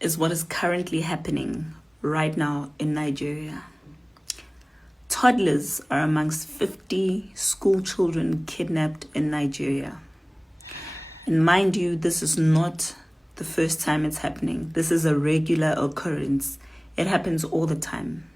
is what is currently happening right now in Nigeria. Toddlers are amongst 50 school children kidnapped in Nigeria. And mind you, this is not the first time it's happening. This is a regular occurrence. It happens all the time.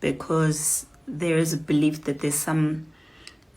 Because there is a belief that there's some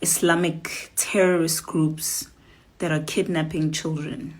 Islamic terrorist groups that are kidnapping children.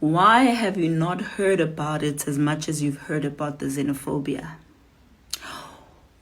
Why have you not heard about it as much as you've heard about the xenophobia?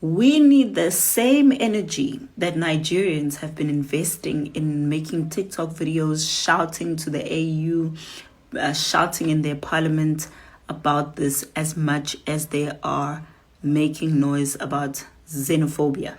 We need the same energy that Nigerians have been investing in making TikTok videos, shouting to the AU, shouting in their parliament about this, as much as they are making noise about xenophobia.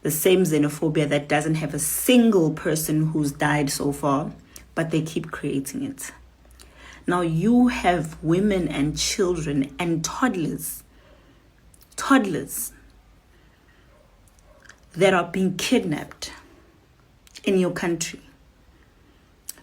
The same xenophobia that doesn't have a single person who's died so far, but they keep creating it. Now you have women and children and toddlers that are being kidnapped in your country.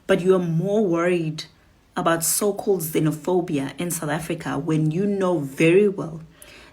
But you are more worried about so-called xenophobia in South Africa when you know very well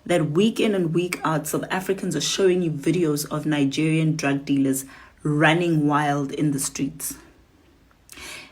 that week in and week out, South Africans are showing you videos of Nigerian drug dealers running wild in the streets.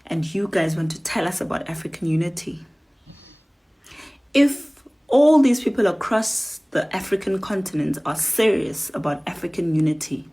And you guys want to tell us about African unity. If all these people across the African continent are serious about African unity,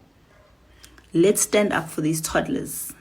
let's stand up for these toddlers.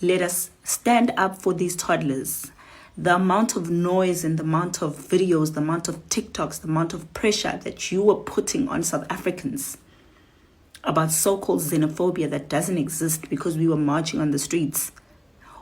Let us stand up for these toddlers. The amount of noise and the amount of videos, the amount of TikToks, the amount of pressure that you are putting on South Africans about so-called xenophobia that doesn't exist because we were marching on the streets.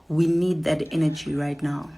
We need that energy right now.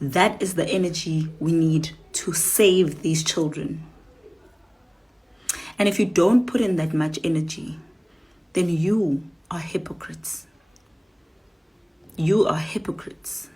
That is the energy we need to save these children. And if you don't put in that much energy, then you are hypocrites. You are hypocrites.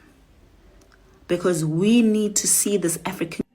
Because we need to see this African...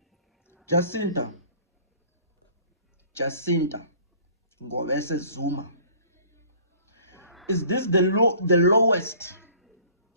Jacinta, Ngobese Zuma. Is this the lowest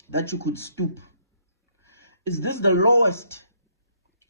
that you could stoop? Is this the lowest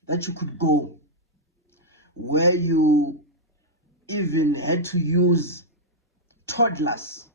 that you could go, where you even had to use toddlers,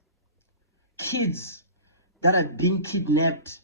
kids that are being kidnapped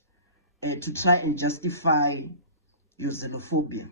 to try and justify your xenophobia,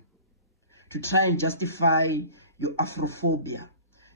to try and justify your Afrophobia,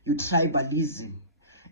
your tribalism,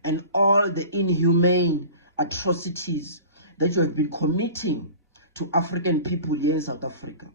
and all the inhumane atrocities that you have been committing to African people here in South Africa?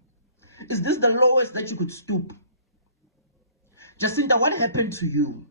Is this the lowest that you could stoop? Jacinta, what happened to you?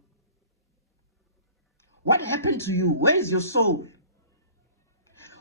What happened to you? Where is your soul?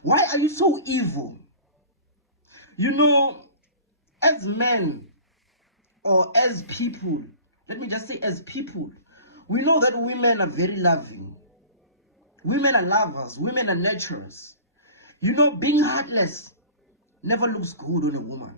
Why are you so evil? You know, as men, or as people, let me just say as people, we know that women are very loving. Women are lovers. Women are nurturers. You know, being heartless never looks good on a woman.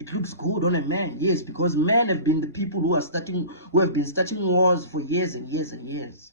It looks good on a man, yes, because men have been the people who have been starting wars for years and years and years.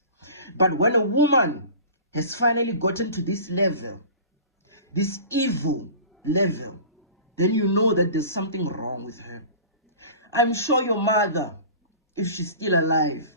But when a woman has finally gotten to this level, this evil level, then you know that there's something wrong with her. I'm sure your mother, if she's still alive,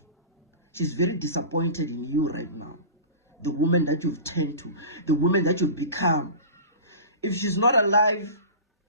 she's very disappointed in you right now. The woman that you've turned to, the woman that you've become. If she's not alive,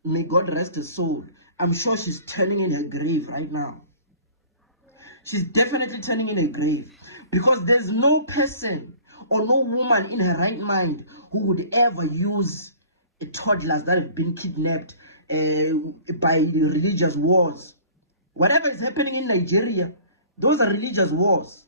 may God rest her soul. I'm sure she's turning in her grave right now. She's definitely turning in her grave. Because there's no person or no woman in her right mind who would ever use toddlers that have been kidnapped by religious wars. Whatever is happening in Nigeria, those are religious wars.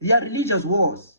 They are religious wars.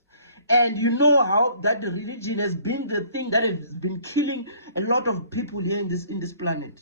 And you know how that the religion has been the thing that has been killing a lot of people here in this planet.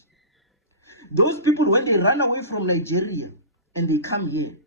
Those people, when they run away from Nigeria and they come here,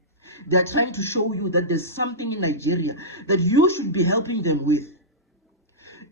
they are trying to show you that there's something in Nigeria that you should be helping them with.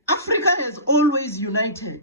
Africa has always united.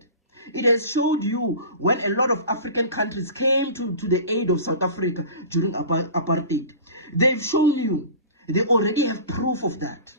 It has showed you when a lot of African countries came to the aid of South Africa during apartheid. They've shown you. They already have proof of that.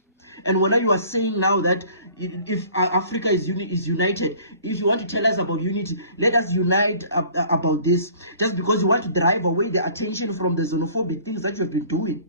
And when you are saying now that if Africa is united, if you want to tell us about unity, let us unite about this. Just because you want to drive away the attention from the xenophobic things that you have been doing.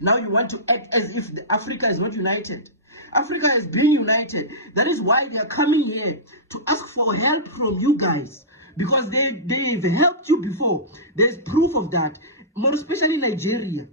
Now you want to act as if Africa is not united. Africa has been united. That is why they are coming here to ask for help from you guys. Because they've helped you before. There's proof of that. More especially Nigeria.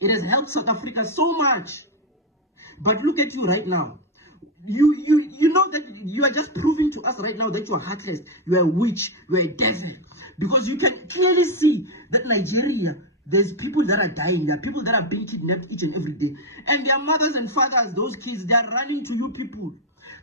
It has helped South Africa so much. But look at you right now. You know that you are just proving to us right now that you are heartless. You are a witch. You are a devil. Because you can clearly see that Nigeria, there's people that are dying. There are people that are being kidnapped each and every day. And their mothers and fathers, those kids, they are running to you people.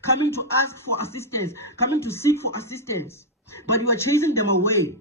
Coming to ask for assistance. Coming to seek for assistance. But you are chasing them away.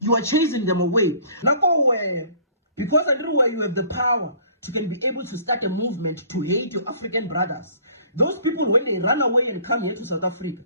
You are chasing them away. Now go away. Because I know where you have the power to can be able to start a movement to hate your African brothers. Those people, when they run away and come here to South Africa,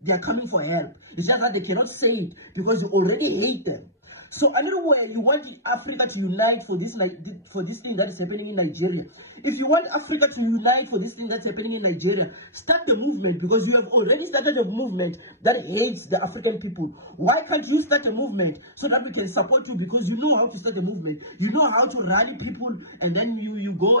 they are coming for help. It's just that they cannot say it because you already hate them. So another way you want Africa to unite for this thing that is happening in Nigeria. If you want Africa to unite for this thing that's happening in Nigeria, start the movement, because you have already started a movement that hates the African people. Why can't you start a movement so that we can support you? Because you know how to start a movement. You know how to rally people, and then you go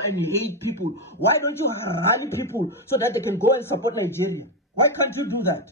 and you hate people. Why don't you rally people so that they can go and support Nigeria? Why can't you do that?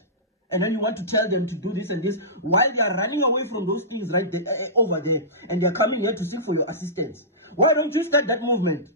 And then you want to tell them to do this and this while they are running away from those things right there, over there, and they are coming here to seek for your assistance. Why don't you start that movement?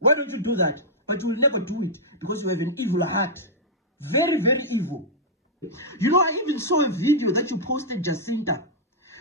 Why don't you do that? But you will never do it because you have an evil heart. Very, very evil. You know, I even saw a video that you posted, Jacinta.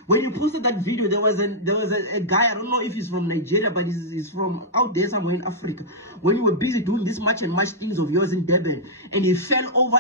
When you posted that video, there was a guy, I don't know if he's from Nigeria, but he's from out there somewhere in Africa. When you were busy doing this much and much things of yours in Durban, and he fell over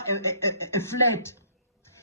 a flat.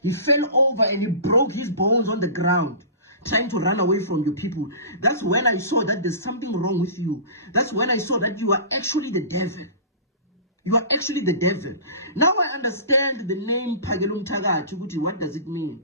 He fell over and he broke his bones on the ground, trying to run away from your people. That's when I saw that there's something wrong with you. That's when I saw that you are actually the devil. You are actually the devil. Now I understand the name Pagelum Tagat. What does it mean?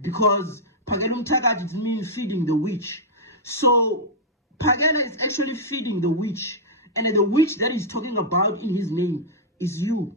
Because Pagelum Tagat, it means feeding the witch. So Pagela is actually feeding the witch. And the witch that he's talking about in his name is you.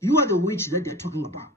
You are the witch that they're talking about.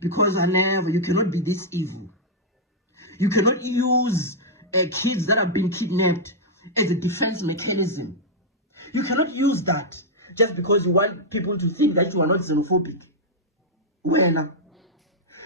Because you cannot be this evil. You cannot use kids that have been kidnapped as a defense mechanism. You cannot use that just because you want people to think that you are not xenophobic. Well,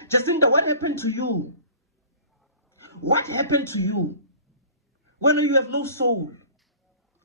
Jacinta, what happened to you? What happened to you? When you have no soul.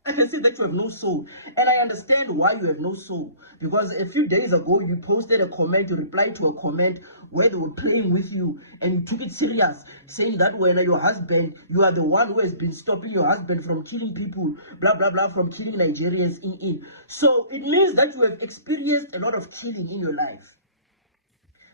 I can see that you have no soul. And I understand why you have no soul. Because a few days ago, you posted a comment, you replied to a comment where they were playing with you. And you took it serious, saying that when your husband, you are the one who has been stopping your husband from killing people, blah, blah, blah, from killing Nigerians in. So it means that you have experienced a lot of killing in your life.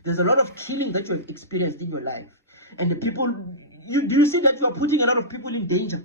There's a lot of killing that you have experienced in your life. And the people, do you see that you are putting a lot of people in danger?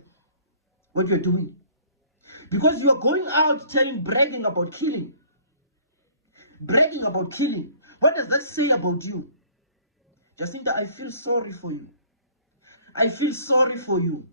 What you're doing? Because you are going out bragging about killing. Bragging about killing. What does that say about you? Jacinta, I feel sorry for you. I feel sorry for you.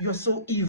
You're so evil.